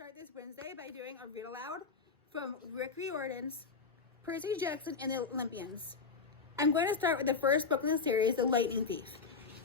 start this Wednesday by doing a read aloud from Rick Riordan's Percy Jackson and the Olympians. I'm going to start with the first book in the series, The Lightning Thief.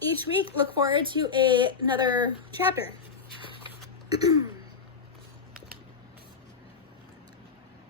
Each week, look forward to another chapter.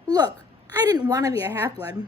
Look, I didn't want to be a half-blood.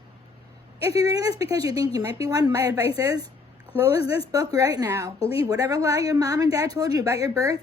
If you're reading this because you think you might be one, my advice is, close this book right now. Believe whatever lie your mom and dad told you about your birth,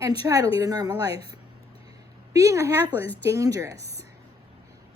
and try to lead a normal life. Being a half-blood is dangerous.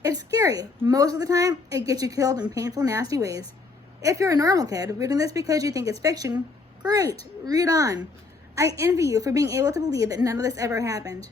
It's scary. Most of the time, it gets you killed in painful, nasty ways. If you're a normal kid, reading this because you think it's fiction, great, read on. I envy you for being able to believe that none of this ever happened.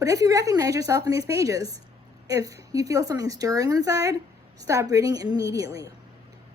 But if you recognize yourself in these pages, if you feel something stirring inside, stop reading immediately.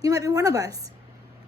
You might be one of us.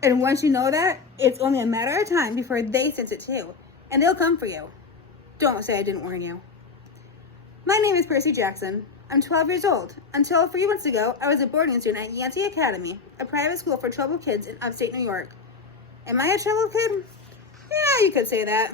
And once you know that, it's only a matter of time before they sense it too. And they'll come for you. Don't say I didn't warn you. My name is Percy Jackson. I'm 12 years old. Until a few months ago, I was a boarding student at Yancey Academy, a private school for troubled kids in upstate New York. Am I a troubled kid? Yeah, you could say that.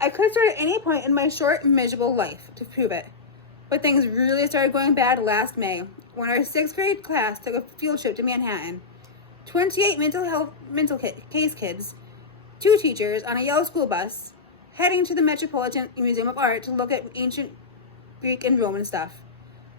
I could start at any point in my short, miserable life to prove it. But things really started going bad last May, when our 6th grade class took a field trip to Manhattan. 28 mental case kids, 2 teachers on a yellow school bus, heading to the Metropolitan Museum of Art to look at ancient Greek and Roman stuff.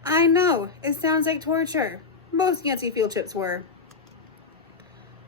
I know, it sounds like torture. Most Yancey field trips were.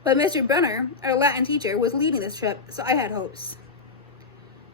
But Mr. Brunner, our Latin teacher, was leading this trip, so I had hopes.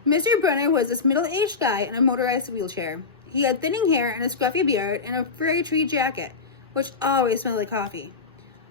Mr. Brunner was this middle-aged guy in a motorized wheelchair. He had thinning hair and a scruffy beard and a furry tweed jacket, which always smelled like coffee.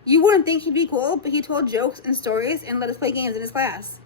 You wouldn't think he'd be cool, but he told jokes and stories and let us play games in his class.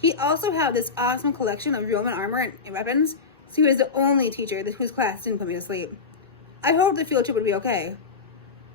He also had this awesome collection of Roman armor and weapons, so he was the only teacher whose class didn't put me to sleep. I hoped the field trip would be okay.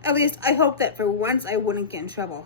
At least, I hoped that for once I wouldn't get in trouble.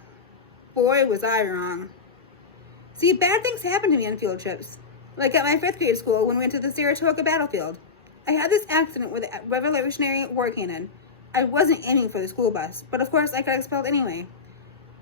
Boy, was I wrong. See, bad things happen to me on field trips. Like at my 5th grade school when we went to the Saratoga battlefield. I had this accident with a Revolutionary War cannon. I wasn't aiming for the school bus, but of course I got expelled anyway.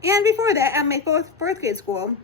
And before that, at my 4th grade school,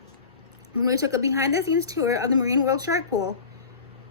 when we took a behind-the-scenes tour of the Marine World Shark Pool,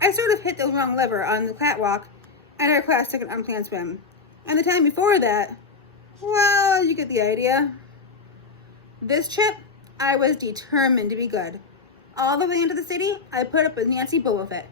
I sort of hit the wrong lever on the catwalk, and our class took an unplanned swim. And the time before that, well, you get the idea. This trip, I was determined to be good. All the way into the city, I put up with Nancy Bullwuffet,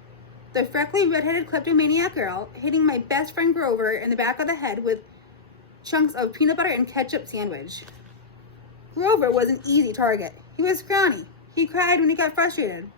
the freckly, red-headed kleptomaniac girl, hitting my best friend Grover in the back of the head with chunks of peanut butter and ketchup sandwich. Grover was an easy target. He was scrawny. He cried when he got frustrated.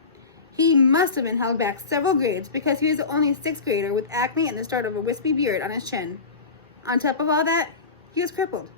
He must have been held back several grades because he was the only 6th grader with acne and the start of a wispy beard on his chin. On top of all that, he was crippled.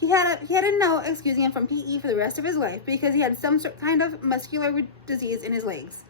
He had a note excusing him from PE for the rest of his life because he had some kind of muscular disease in his legs.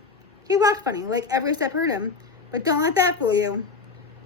He walked funny, like every step hurt him, but don't let that fool you.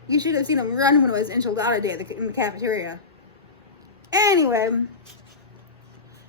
You should have seen him run when it was enchilada day in the cafeteria. Anyway,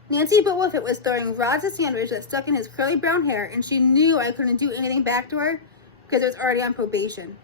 Nancy Bullwuffet was throwing rods of sandwich that stuck in his curly brown hair, and she knew I couldn't do anything back to her because I was already on probation.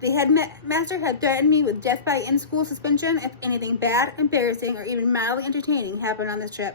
The headmaster had threatened me with death by in-school suspension if anything bad, embarrassing, or even mildly entertaining happened on this trip.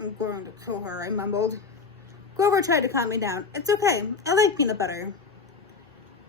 I'm going to kill her, I mumbled. Grover tried to calm me down. It's okay. I like peanut butter.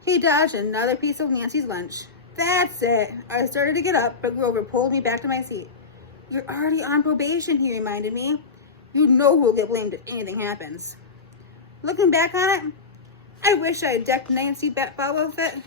He dodged another piece of Nancy's lunch. That's it. I started to get up, but Grover pulled me back to my seat. You're already on probation, he reminded me. You know who'll get blamed if anything happens. Looking back on it, I wish I had decked Nancy Bullwuffet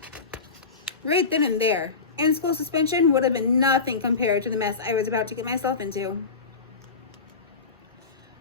right then and there. In-school suspension would have been nothing compared to the mess I was about to get myself into.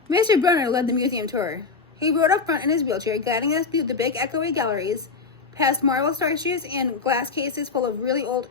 Mr. Brunner led the museum tour. He rode up front in his wheelchair, guiding us through the big echoey galleries, past marble statues and glass cases full of really old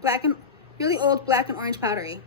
black and orange pottery.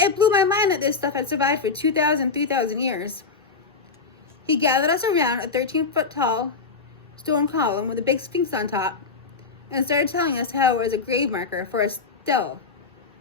It blew my mind that this stuff had survived for 2,000, 3,000 years. He gathered us around a 13-foot tall stone column with a big sphinx on top and started telling us how it was a grave marker for Estelle,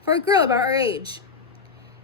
for a girl about our age.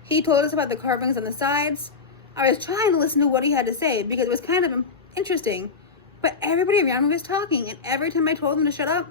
He told us about the carvings on the sides. I was trying to listen to what he had to say because it was kind of interesting, but everybody around me was talking, and every time I told them to shut up,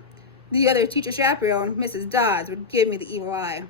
the other teacher chaperone, Mrs. Dodds, would give me the evil eye.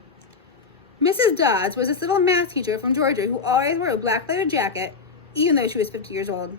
Mrs. Dodds was this little math teacher from Georgia who always wore a black leather jacket, even though she was 50 years old.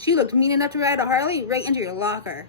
She looked mean enough to ride a Harley right into your locker.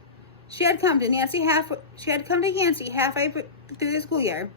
She had come to Yancey halfway through the school year,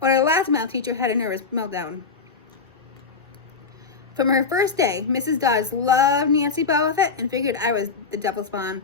when our last math teacher had a nervous meltdown. From her first day, Mrs. Dodds loved Nancy Bowlefit and figured I was the devil spawn.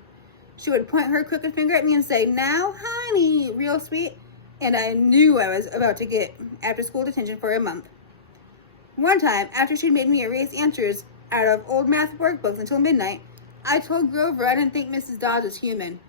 She would point her crooked finger at me and say, "Now, honey," real sweet, and I knew I was about to get after-school detention for a month. One time, after she'd made me erase answers out of old math workbooks until midnight, I told Grover I didn't think Mrs. Dodds was human.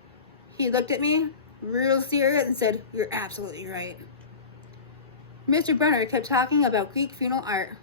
He looked at me, real serious, and said, "You're absolutely right." Mr. Brenner kept talking about Greek funeral art.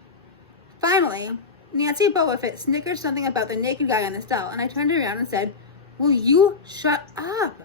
Finally, Nancy Bowlefit snickered something about the naked guy on the stele, and I turned around and said, "Will you shut up?"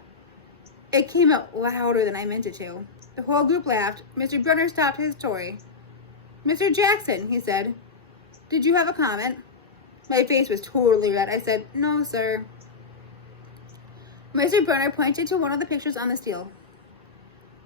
It came out louder than I meant it to. The whole group laughed. Mr. Brenner stopped his story. "Mr. Jackson," he said, "did you have a comment?" My face was totally red. I said, "No, sir." Mr. Brenner pointed to one of the pictures on the stele.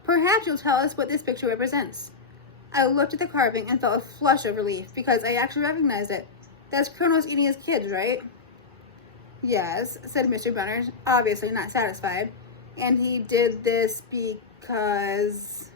"Perhaps you'll tell us what this picture represents." I looked at the carving and felt a flush of relief because I actually recognized it. That's Kronos eating his kids, right? "Yes," said Mr. Brenner, obviously not satisfied. "And he did this because..."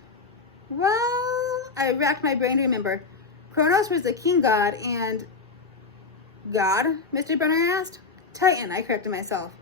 Well, I racked my brain to remember. Kronos was the king god and... God? Mr. Brenner asked. "Titan," I corrected myself.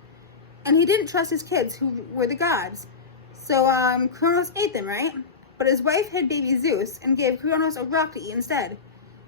"And he didn't trust his kids, who were the gods. So, Kronos ate them, right? But his wife had baby Zeus and gave Kronos a rock to eat instead.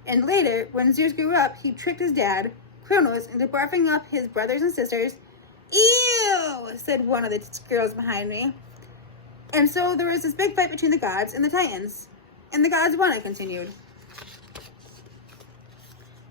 And later, when Zeus grew up, he tricked his dad, Kronos, into barfing up his brothers and sisters." "Ew," said one of the girls behind me. "And so there was this big fight between the gods and the Titans. And the gods won," I continued.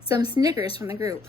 Some snickers from the group.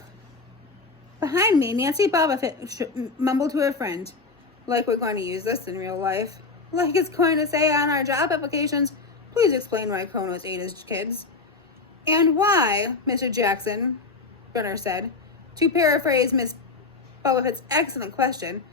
Behind me, Nancy Bowlefit mumbled to her friend, "Like we're going to use this in real life. Like it's going to say on our job applications, please explain why Kronos ate his kids." "And why, Mr. Jackson," Brenner said, "to paraphrase Miss Bowlefit's excellent question,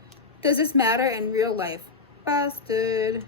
does this matter in real life?" "Busted,"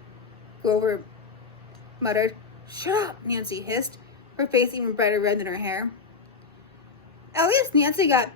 Grover muttered. "Shut up," Nancy hissed, her face even brighter red than her hair. At least Nancy got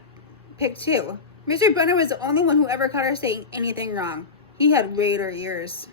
picked too. Mr. Brenner was the only one who ever caught her saying anything wrong. He had radar ears.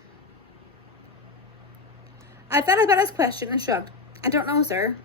I thought about his question and shrugged. "I don't know, sir."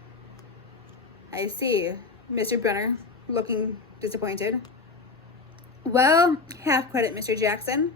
"I see," Mr. Brenner, looking disappointed. "Well, half credit, Mr. Jackson.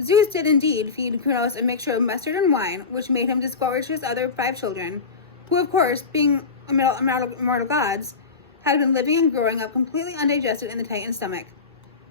Zeus did indeed feed Kronos a mixture of mustard and wine, which made him discourage his other 5 children, who, of course, being immortal gods, had been living and growing up completely undigested in the Titan stomach.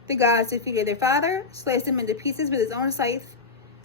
The gods defeated their father, sliced him into pieces with his own scythe,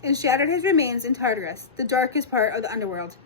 and shattered his remains in Tartarus, the darkest part of the underworld.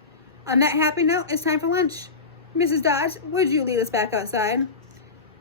On that happy note, it's time for lunch. Mrs. Dodge, would you lead us back outside?"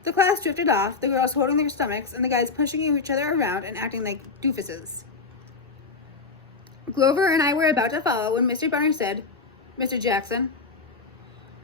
The class drifted off, the girls holding their stomachs and the guys pushing each other around and acting like doofuses. Grover and I were about to follow when Mr. Brenner said, "Mr. Jackson."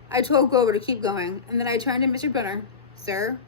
I told Grover to keep going, and then I turned to Mr. Brenner. "Sir?"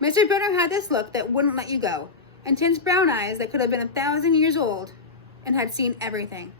Mr. Brenner had this look that wouldn't let you go, intense brown eyes that could have been 1,000 years old and had seen everything.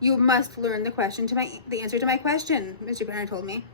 "You must learn the answer to my question," Mr. Brenner told me.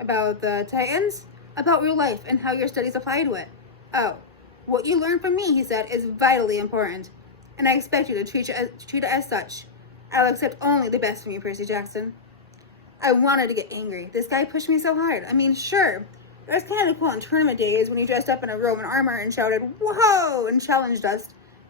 "About the Titans?" "About real life and how your studies apply to it." "Oh, what you learn from me," he said, "is vitally important, and I expect you to treat it as such. I'll accept only the best from you, Percy Jackson." I wanted to get angry. This guy pushed me so hard. I mean, sure, it was kind of cool in tournament days when he dressed up in a Roman armor and shouted, "Whoa!" and challenged us,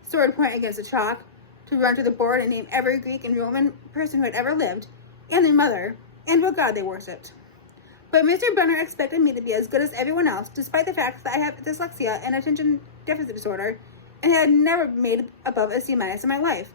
sword point against the chalk, to run to the board and name every Greek and Roman person who had ever lived, and their mother, and what god they worshipped. But Mr. Brenner expected me to be as good as everyone else, despite the fact that I have dyslexia and attention deficit disorder, and had never made above a C- in my life.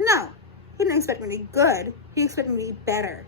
No, he didn't expect me to be good. He expected me to be better.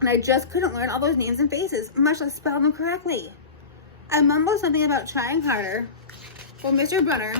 And I just couldn't learn all those names and faces, much less spell them correctly. I mumbled something about trying harder. Well, Mr. Brenner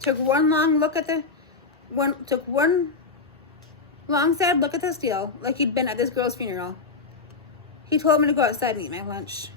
took one long sad look at the steel, like he'd been at this girl's funeral. He told me to go outside and eat my lunch.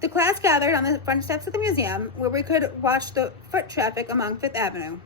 The class gathered on the front steps of the museum, where we could watch the foot traffic along Fifth Avenue.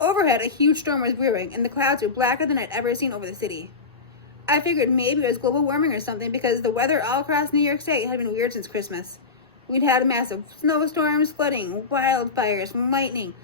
Overhead, a huge storm was brewing, and the clouds were blacker than I'd ever seen over the city. I figured maybe it was global warming or something, because the weather all across New York State had been weird since Christmas. We'd had massive snowstorms, flooding, wildfires, lightning.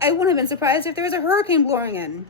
I wouldn't have been surprised if there was a hurricane blowing in.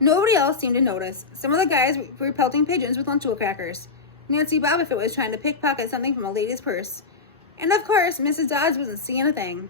Nobody else seemed to notice. Some of the guys were pelting pigeons with Lunchable crackers. Nancy Bobbitt was trying to pickpocket something from a lady's purse. And of course, Mrs. Dodds wasn't seeing a thing.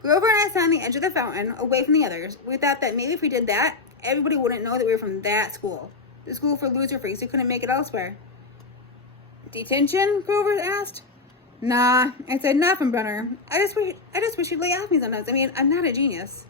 Grover and I sat on the edge of the fountain, away from the others. We thought that maybe if we did that, everybody wouldn't know that we were from that school. The school for loser freaks who couldn't make it elsewhere. Detention? Grover asked. Nah, I said nothing, Brunner. I just wish you'd lay off me sometimes. I mean, I'm not a genius.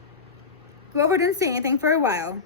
Grover didn't say anything for a while.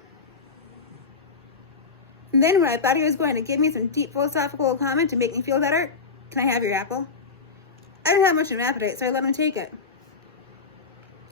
And then when I thought he was going to give me some deep philosophical comment to make me feel better, can I have your apple? I didn't have much of an appetite, so I let him take it.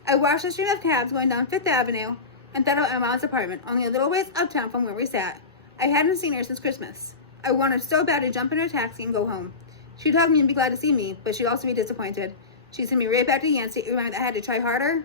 I watched the stream of cabs going down Fifth Avenue and thought about my mom's apartment, only a little ways uptown from where we sat. I hadn't seen her since Christmas. I wanted so bad to jump in her taxi and go home. She'd hug me and be glad to see me, but she'd also be disappointed. She'd send me right back to Yancey, reminding that I had to try harder.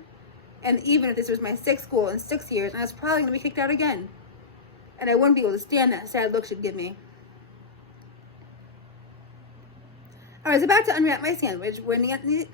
And even if this was my sixth school in 6 years, I was probably going to be kicked out again. And I wouldn't be able to stand that sad look she'd give me. I was about to unwrap my sandwich when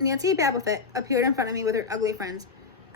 Nancy Babbitt appeared in front of me with her ugly friends.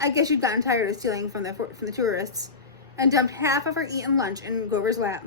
I guess she'd gotten tired of stealing from the tourists and dumped half of her eaten lunch in Grover's lap.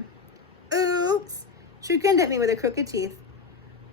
Oops! She grinned at me with her crooked teeth.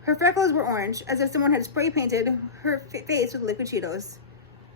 Her freckles were orange, as if someone had spray painted her face with liquid Cheetos.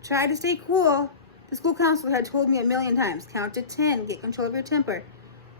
Try to stay cool. The school counselor had told me 1,000,000 times, count to 10, get control of your temper.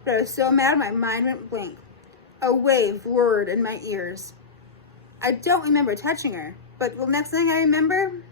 But I was so mad my mind went blank. A wave roared in my ears. I don't remember touching her, but the next thing I remember,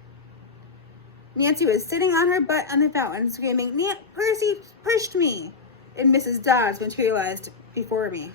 Nancy was sitting on her butt on the fountain, screaming, Percy pushed me! And Mrs. Dodds materialized before me.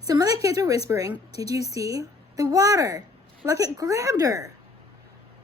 Some of the kids were whispering, did you see? The water! Like it grabbed her!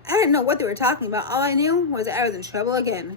I didn't know what they were talking about. All I knew was that I was in trouble again.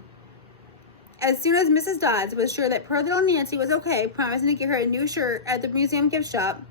As soon as Mrs. Dodds was sure that poor little Nancy was okay, promising to get her a new shirt at the museum gift shop,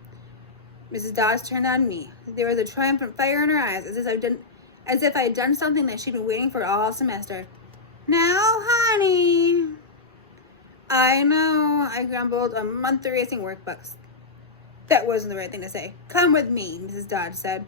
Mrs. Dodds turned on me. There was a triumphant fire in her eyes, as if I had done something that she'd been waiting for all semester. Now, honey. I know, I grumbled, a month erasing workbooks. That wasn't the right thing to say. Come with me, Mrs. Dodds said.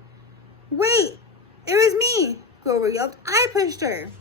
Wait, it was me, Grover yelped. I pushed her.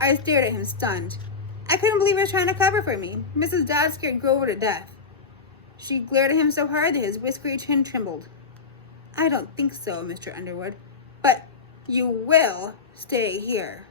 I stared at him, stunned. I couldn't believe he was trying to cover for me. Mrs. Dodds scared Grover to death. She glared at him so hard that his whiskery chin trembled. I don't think so, Mr. Underwood. But you will stay here.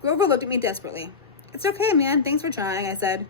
Grover looked at me desperately. It's okay, man. Thanks for trying, I said.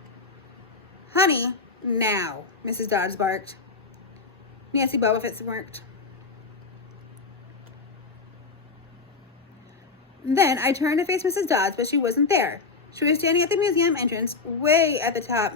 Honey, now, Mrs. Dodds barked. Nancy Bobbitt smirked. Then I turned to face Mrs. Dodds, but she wasn't there. She was standing at the museum entrance, way at the top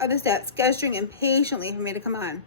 of the steps, gesturing impatiently for me to come on.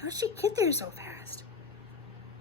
How'd she get there so fast?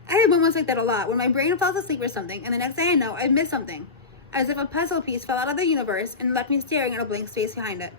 I have moments like that a lot, when my brain falls asleep or something, and the next thing I know, I've missed something, as if a puzzle piece fell out of the universe and left me staring at a blank space behind it.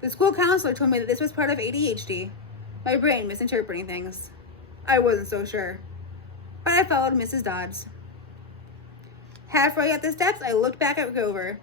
The school counselor told me that this was part of ADHD, my brain misinterpreting things. I wasn't so sure, but I followed Mrs. Dodds. Halfway up the steps, I looked back at Grover.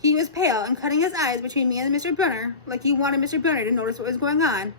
He was pale and cutting his eyes between me and Mr. Brunner, like he wanted Mr. Brunner to notice what was going on,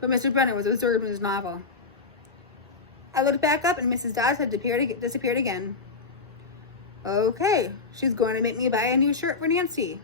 but Mr. Brunner was absorbed in his novel. I looked back up and Mrs. Dodds had disappeared again. Okay, she's going to make me buy a new shirt for Nancy.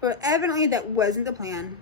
But evidently that wasn't the plan.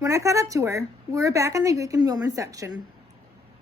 When I caught up to her, we were back in the Greek and Roman section.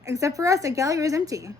Except for us, the gallery was empty.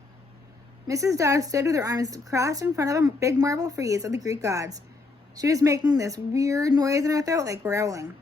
Mrs. Dodds stood with her arms crossed in front of a big marble frieze of the Greek gods. She was making this weird noise in her throat like growling.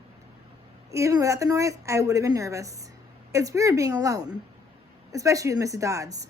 Even without the noise, I would have been nervous. It's weird being alone, especially with Mrs. Dodds.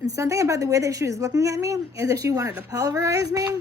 And something about the way that she was looking at me, as if she wanted to pulverize me.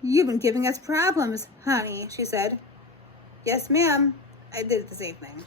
You've been giving us problems, honey, she said. Yes, ma'am. I did the same thing.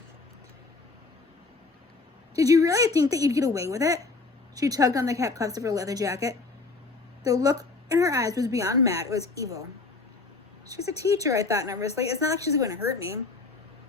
Did you really think that you'd get away with it? She tugged on the cap cuffs of her leather jacket. The look in her eyes was beyond mad. It was evil. She's a teacher, I thought nervously. It's not like she's going to hurt me.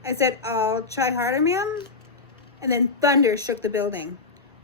I said, I'll try harder, ma'am. And then thunder shook the building.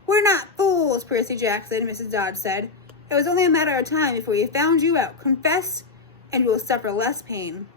We're not fools, Percy Jackson, Mrs. Dodge said. It was only a matter of time before we found you out. Confess, and you will suffer less pain.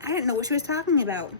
I didn't know what she was talking about.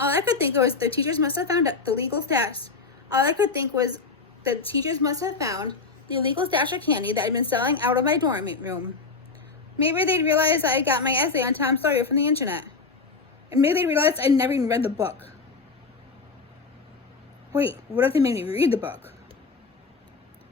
All I could think was the teachers must have found the illegal stash. All I could think was the teachers must have found the illegal stash of candy that I'd been selling out of my dorm room. Maybe they'd realized I got my essay on Tom Sawyer from the internet. And maybe they'd realized I'd never even read the book. Wait, what if they made me read the book?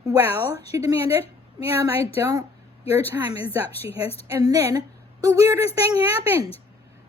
Well, she demanded. Ma'am, I don't. Your time is up, she hissed. And then the weirdest thing happened.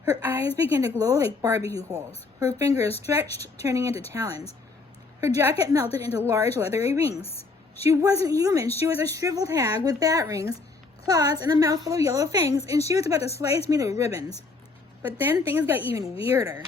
Her eyes began to glow like barbecue coals. Her fingers stretched, turning into talons. Her jacket melted into large leathery rings. She wasn't human. She was a shriveled hag with bat rings, claws, and a mouthful of yellow fangs, and she was about to slice me to ribbons. But then things got even weirder.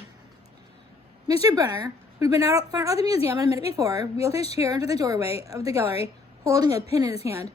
Mr. Brunner, who'd been out front of the museum a minute before, wheeled his chair into the doorway of the gallery, holding a pin in his hand.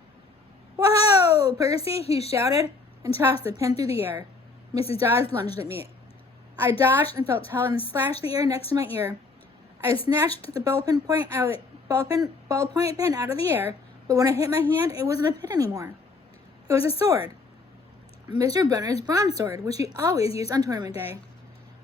"Whoa, Percy!" he shouted, and tossed the pin through the air. Mrs. Dodds lunged at me. I dodged and felt talons slash the air next to my ear. I snatched the ballpoint pen out of the air, but when it hit my hand, it wasn't a pin anymore. It was a sword. Mr. Brunner's bronze sword, which he always used on tournament day.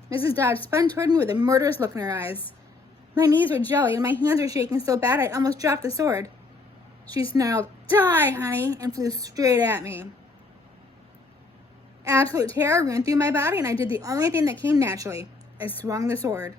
Mrs. Dodge spun toward me with a murderous look in her eyes. My knees were jelly and my hands were shaking so bad I almost dropped the sword. She snarled, "Die, honey," and flew straight at me. Absolute terror ran through my body, and I did the only thing that came naturally. I swung the sword.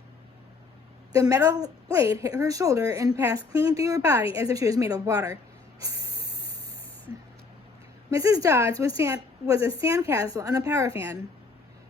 The metal blade hit her shoulder and passed clean through her body as if she was made of water. Mrs. Dodds was a sandcastle and a power fan.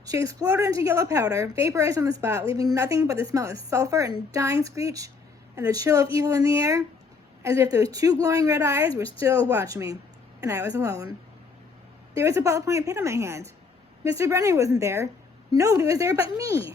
She exploded into yellow powder, vaporized on the spot, leaving nothing but the smell of sulfur and dying screech and the chill of evil in the air, as if those two glowing red eyes were still watching me, and I was alone. There was a ballpoint pen in my hand. Mr. Brennan wasn't there. Nobody was there but me.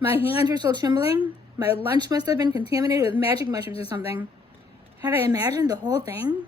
My hands were still trembling. My lunch must have been contaminated with magic mushrooms or something. Had I imagined the whole thing?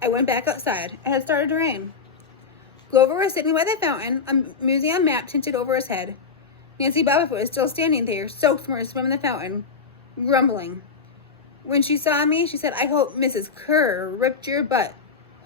I went back outside. It had started to rain. Grover was sitting by the fountain, a museum map tinted over his head. Nancy Bubblefoot was still standing there, soaked from her swim in the fountain, grumbling. When she saw me, she said, "I hope Mrs. Kerr ripped your butt."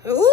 Who?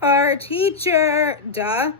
Our teacher. Duh.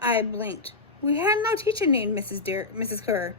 I blinked. We had no teacher named Mrs. Kerr.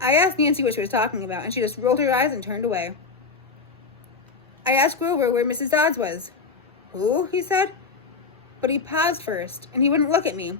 I asked Nancy what she was talking about, and she just rolled her eyes and turned away. I asked Grover where Mrs. Dodds was. Who? He said. But he paused first, and he wouldn't look at me,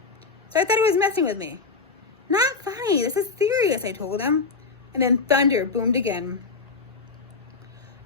so I thought he was messing with me. Not funny. This is serious, I told him. And then thunder boomed again.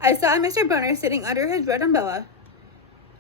I saw Mr. Brunner sitting under his red umbrella,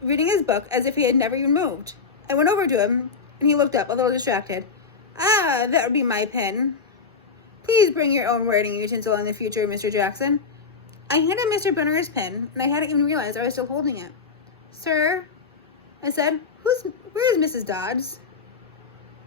reading his book as if he had never even moved. I went over to him, and he looked up, a little distracted. "Ah, that would be my pen. Please bring your own writing utensil in the future, Mr. Jackson." I handed Mr. Brunner his pen, and I hadn't even realized I was still holding it. "Sir," I said, "where is Mrs. Dodds?"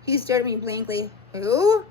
He stared at me blankly. "Who?"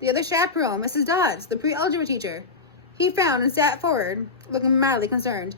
"The other chaperone, Mrs. Dodds, the pre-algebra teacher." He frowned and sat forward, looking mildly concerned.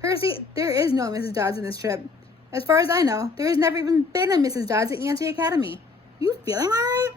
"Percy, there is no Mrs. Dodds in this trip. As far as I know, there has never even been a Mrs. Dodds at Yancey Academy. You feeling all right?"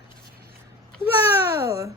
Whoa!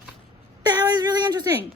That was really interesting.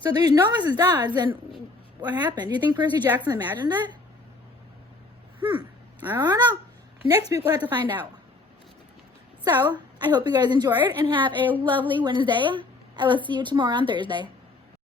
So there's no Mrs. Dodds, then what happened? Do you think Percy Jackson imagined it? I don't know. Next week we'll have to find out. So, I hope you guys enjoyed and have a lovely Wednesday. I will see you tomorrow on Thursday.